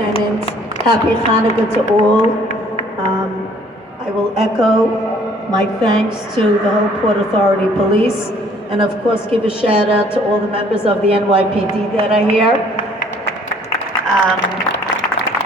Lieutenant. Happy Hanukkah to all. I will echo my thanks to the whole Port Authority Police, and of course give a shout out to all the members of the NYPD that are here.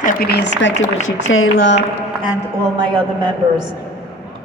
Deputy Inspector Richard Taylor, and all my other members.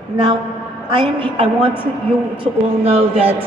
Now, I want you to all know that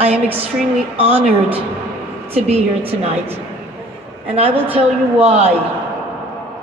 I am extremely honored to be here tonight. And I will tell you why.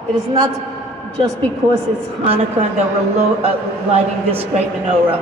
It is not just because it's Hanukkah and that we're lighting this great menorah.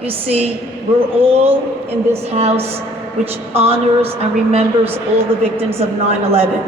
You see, we're all in this house which honors and remembers all the victims of 9/11.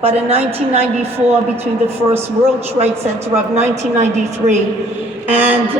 But in 1994, between the first World Trade Center of 1993 and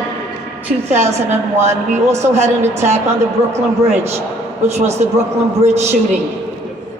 2001, we also had an attack on the Brooklyn Bridge, which was the Brooklyn Bridge shooting.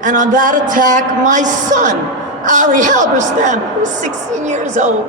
And on that attack, my son, Ari Halberstam, who was 16 years old,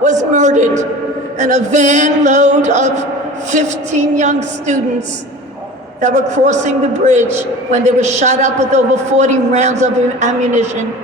was murdered in a van load of 15 young students that were crossing the bridge when they were shot up with over 40 rounds of ammunition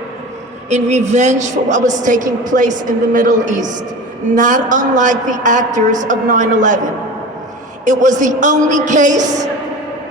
in revenge for what was taking place in the Middle East, not unlike the actors of 9/11. It was the only case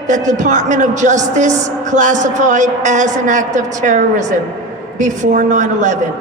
that the Department of Justice classified as an act of terrorism before 9/11.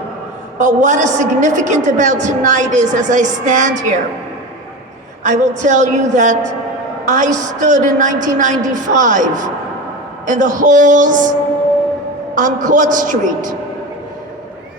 But what is significant about tonight is, as I stand here, I will tell you that I stood in 1995 in the halls on Court Street,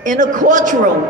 in a courtroom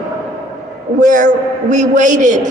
where we waited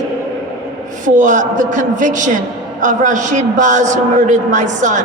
for the conviction of Rashid Baz, who murdered my son.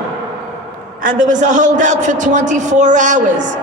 And there was a holdout for 24 hours.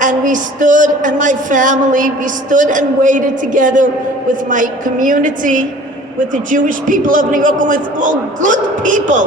And we stood, and my family, we stood and waited together with my community, with the Jewish people of New York, and with all good people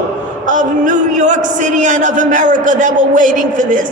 of New York City and of America that were waiting for this.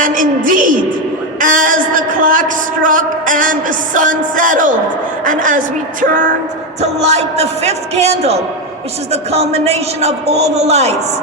And indeed, as the clock struck and the sun settled, and as we turned to light the fifth candle, which is the culmination of all the lights,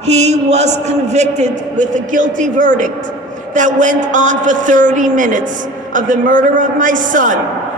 he was convicted with a guilty verdict that went on for 30 minutes of the murder of my son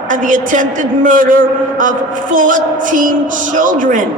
and the attempted murder of 14 children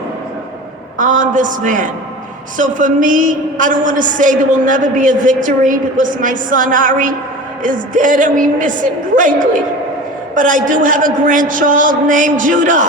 on this van. So for me, I don't want to say there will never be a victory because my son Ari is dead and we miss him greatly. But I do have a grandchild named Judah.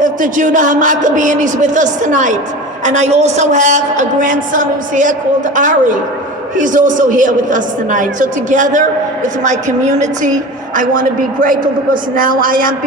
After Judah HaMaccabee, and he's with us tonight. And I also have a grandson who's here called Ari. He's also here with us tonight. So together with my community, I want to be grateful because now I am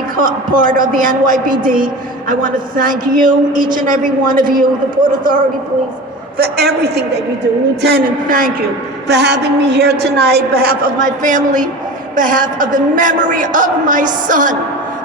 part of the NYPD. I want to thank you, each and every one of you, the Port Authority Police, for everything that you do. Lieutenant, thank you for having me here tonight, on behalf of my family, on behalf of the memory of my son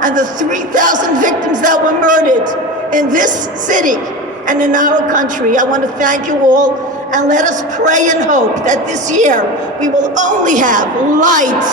and the 3,000 victims that were murdered in this city and in our country. I want to thank you all, and let us pray and hope that this year we will only have light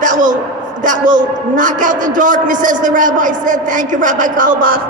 that will knock out the darkness, as the rabbi said. Thank you, Rabbi Kalbach.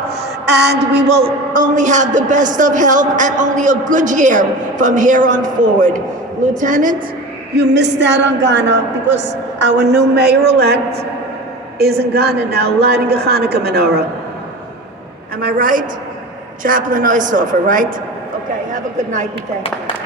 And we will only have the best of health and only a good year from here on forward. Lieutenant, you missed out on Ghana because our new mayor-elect is in Ghana now, lighting a Hanukkah menorah. Am I right? Chaplain Eishofer, right? Okay, have a good night and thank you.